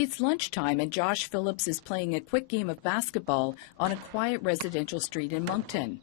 It's lunchtime and Josh Phillips is playing a quick game of basketball on a quiet residential street in Moncton.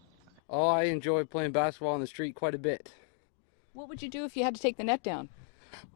Oh, I enjoy playing basketball on the street quite a bit. What would you do if you had to take the net down?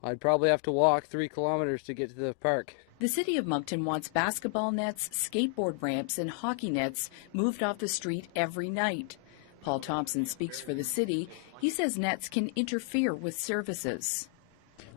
I'd probably have to walk 3 kilometers to get to the park. The city of Moncton wants basketball nets, skateboard ramps, and hockey nets moved off the street every night. Paul Thompson speaks for the city. He says nets can interfere with services.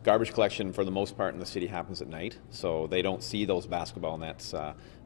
Garbage collection, for the most part, in the city happens at night, so they don't see those basketball nets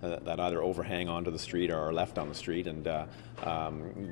that either overhang onto the street or are left on the street, and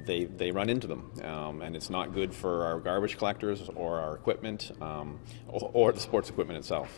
they run into them. And it's not good for our garbage collectors or our equipment or the sports equipment itself.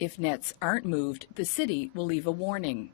If nets aren't moved, the city will leave a warning.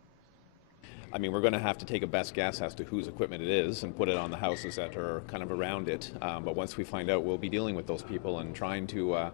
I mean, we're going to have to take a best guess as to whose equipment it is and put it on the houses that are kind of around it. But once we find out, we'll be dealing with those people and trying to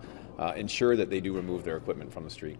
ensure that they do remove their equipment from the street.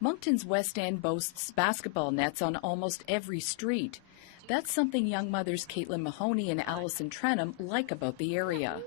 Moncton's West End boasts basketball nets on almost every street. That's something young mothers Caitlin Mahoney and Allison Trenham like about the area.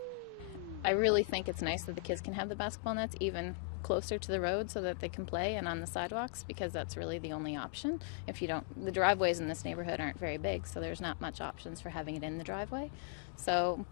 I really think it's nice that the kids can have the basketball nets even closer to the road so that they can play and on the sidewalks, because that's really the only option. If you don't, the driveways in this neighborhood aren't very big, so there's not much options for having it in the driveway. So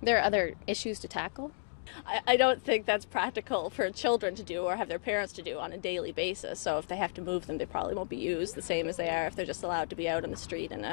there are other issues to tackle. I don't think that's practical for children to do or have their parents to do on a daily basis. So if they have to move them, they probably won't be used the same as they are if they're just allowed to be out on the street and,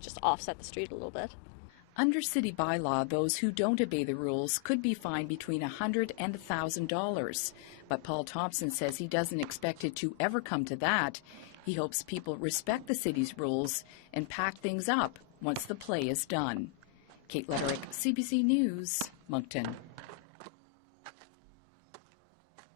just offset the street a little bit. Under city bylaw, those who don't obey the rules could be fined between $100 and $1,000. But Paul Thompson says he doesn't expect it to ever come to that. He hopes people respect the city's rules and pack things up once the play is done. Kate Letterick, CBC News, Moncton.